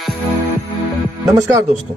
नमस्कार दोस्तों,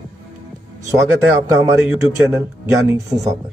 स्वागत है आपका हमारे YouTube चैनल ज्ञानी फूफा पर।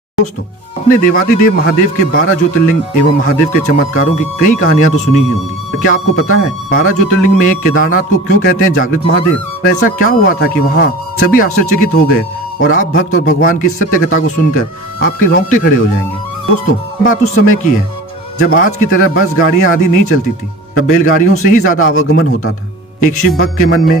दोस्तों, अपने देवादिदेव महादेव के 12 ज्योतिर्लिंग एवं महादेव के चमत्कारों की कई कहानियां तो सुनी ही होंगी। तो क्या आपको पता है 12 ज्योतिर्लिंग में एक केदारनाथ को क्यों कहते हैं जागृत महादेव? ऐसा क्या हुआ था कि वहाँ सभी आश्चर्यचकित हो गए और आप भक्त और भगवान की सत्य कथा को सुनकर आपके रोंगटे खड़े हो जाएंगे। दोस्तों, बात उस समय की है जब आज की तरह बस, गाड़ियां आदि नहीं चलती थी। तब बैलगाड़ियों से ही ज्यादा आवागमन होता था। एक शिव भक्त के मन में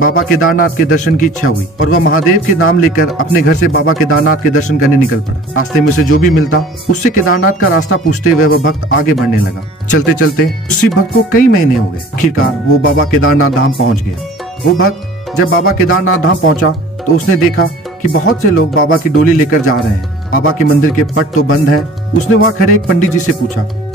बाबा केदारनाथ के दर्शन की इच्छा हुई और वह महादेव के नाम लेकर अपने घर से बाबा केदारनाथ के दर्शन करने निकल पड़ा। रास्ते में से जो भी मिलता उससे केदारनाथ का रास्ता पूछते हुए वह भक्त आगे बढ़ने लगा। चलते चलते शिव भक्त को कई महीने हो गए। आखिरकार वो बाबा केदारनाथ धाम पहुंच गया। वो भक्त जब बाबा केदारनाथ धाम पहुंचा तो उसने देखा कि बहुत से लोग बाबा की डोली लेकर जा रहे हैं। बाबा के मंदिर के पट तो बंद है। उसने वहाँ खड़े एक पंडित जी से पूछा,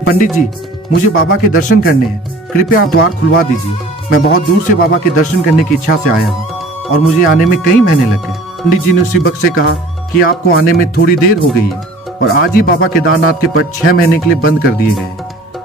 पंडित जी, मुझे बाबा के दर्शन करने हैं, कृपया आप द्वार खुलवा दीजिए। मैं बहुत दूर से बाबा के दर्शन करने की इच्छा से आया हूँ और मुझे आने में कई महीने लग गए। पंडित जी ने उस भक्त से कहा कि आपको आने में थोड़ी देर हो गई है और आज ही बाबा केदारनाथ के पट 6 महीने के लिए बंद कर दिए गए हैं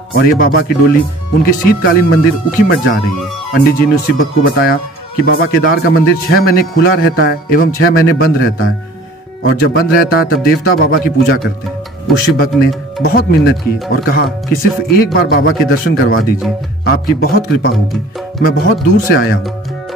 और ये बाबा की डोली उनके शीतकालीन मंदिर उखीमठ जा रही है। पंडित जी ने उस भक्त को बताया कि बाबा केदार का मंदिर 6 महीने खुला रहता है एवं 6 महीने बंद रहता है और जब बंद रहता है तब देवता बाबा की पूजा करते हैं। उस शिव भक्त ने बहुत मिन्नत की और कहा कि सिर्फ एक बार बाबा के दर्शन करवा दीजिए, आपकी बहुत कृपा होगी। मैं बहुत दूर से आया हूँ।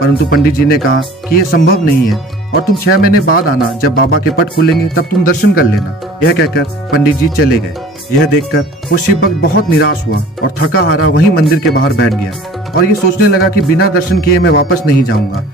परंतु पंडित जी ने कहा कि यह संभव नहीं है और तुम 6 महीने बाद आना, जब बाबा के पट खुलेंगे तब तुम दर्शन कर लेना। यह कहकर पंडित जी चले गए। यह देखकर वो शिव भक्त बहुत निराश हुआ और थका हारा वहीं मंदिर के बाहर बैठ गया और ये सोचने लगा कि बिना दर्शन किए मैं वापस नहीं जाऊंगा।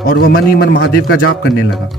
और वह मन ही मन महादेव का जाप करने लगा।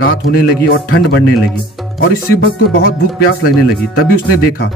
रात होने लगी और ठंड बढ़ने लगी और इस शिव भक्त को बहुत भूख प्यास लगने लगी। तभी उसने देखा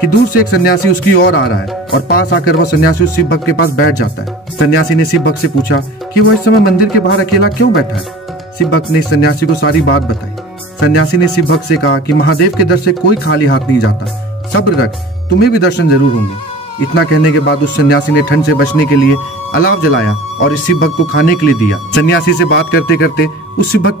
कि दूर से एक सन्यासी उसकी ओर आ रहा है और पास आकर वह सन्यासी उस शिव भक्त के पास बैठ जाता है। सन्यासी ने शिव भक्त से पूछा कि वह इस समय मंदिर के बाहर अकेला क्यों बैठा है। शिव भक्त ने सन्यासी को सारी बात बताई। सन्यासी ने शिव भक्त से कहा कि महादेव के दर से कोई खाली हाथ नहीं जाता, सब्र रख, तुम्हें भी दर्शन जरूर होंगे। इतना कहने के बाद उस सन्यासी ने ठंड से बचने के लिए अलाव जलाया और इस शिव भक्त को खाने के लिए दिया। सन्यासी से बात करते करते उस शिव भक्त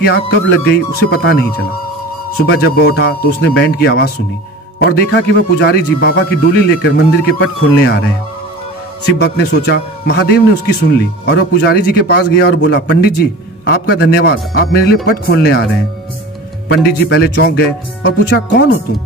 की आंख कब लग गई उसे पता नहीं चला। सुबह जब वह उठा तो उसने बैंड की आवाज सुनी और देखा कि वह पुजारी जी बाबा की डोली लेकर मंदिर के पट खोलने आ रहे हैं। शिव भक्त ने सोचा महादेव ने उसकी सुन ली और वह पुजारी जी के पास गया और बोला, पंडित जी, आपका धन्यवाद, आप मेरे लिए पट खोलने आ रहे हैं। पंडित जी पहले चौंक गए और पूछा, कौन हो तुम?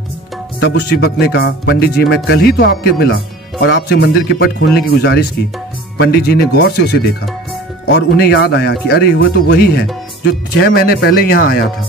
तब उस शिव भक्त ने कहा, पंडित जी, मैं कल ही तो आपके मिला और आपसे मंदिर के पट खोलने की गुजारिश की। पंडित जी ने गौर से उसे देखा और उन्हें याद आया कि अरे वह तो वही है जो 6 महीने पहले यहाँ आया था।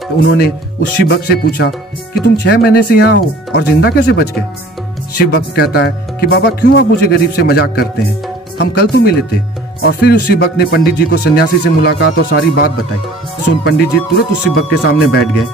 तो उन्होंने उस शिव भक्त से पूछा कि तुम 6 महीने से यहाँ हो और जिंदा कैसे बच गए? शिव भक्त कहता है कि बाबा, क्यों आप मुझे गरीब से मजाक करते हैं, हम कल तो मिले थे। और फिर उस शिव भक्त ने पंडित जी को सन्यासी से मुलाकात और सारी बात बताई। सुन पंडित जी तुरंत उस शिव भक्त के सामने बैठ गए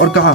और कहा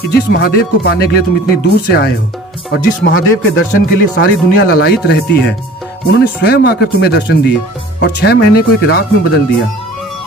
कि जिस महादेव को पाने के लिए तुम इतनी दूर से आए हो और जिस महादेव के दर्शन के लिए सारी दुनिया ललायित रहती है, उन्होंने स्वयं आकर तुम्हें दर्शन दिए और 6 महीने को एक रात में बदल दिया।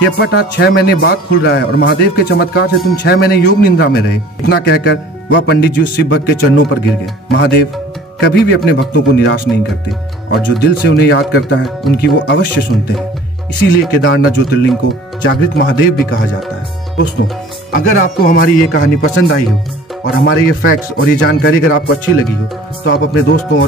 यह पट आज 6 महीने बाद खुल रहा है और महादेव के चमत्कार से तुम 6 महीने योग निंद्रा में रहे। इतना कहकर वह पंडित जी उस शिव भक्त के चरणों पर गिर गए। महादेव कभी भी अपने भक्तों को निराश नहीं करते और जो दिल से उन्हें याद करता है उनकी वो अवश्य सुनते हैं। इसीलिए केदारनाथ ज्योतिर्लिंग को जागृत महादेव भी कहा जाता है। दोस्तों, अगर आपको हमारी ये कहानी पसंद आई हो और हमारे ये फैक्ट्स और ये जानकारी अगर आपको अच्छी लगी हो तो आप अपने दोस्तों और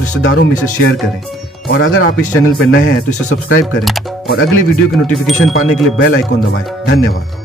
रिश्तेदारों में इसे शेयर करें और अगर आप इस चैनल पर नए हैं तो इसे सब्सक्राइब करें और अगले वीडियो की नोटिफिकेशन पाने के लिए बेल आइकॉन दबाएं। धन्यवाद।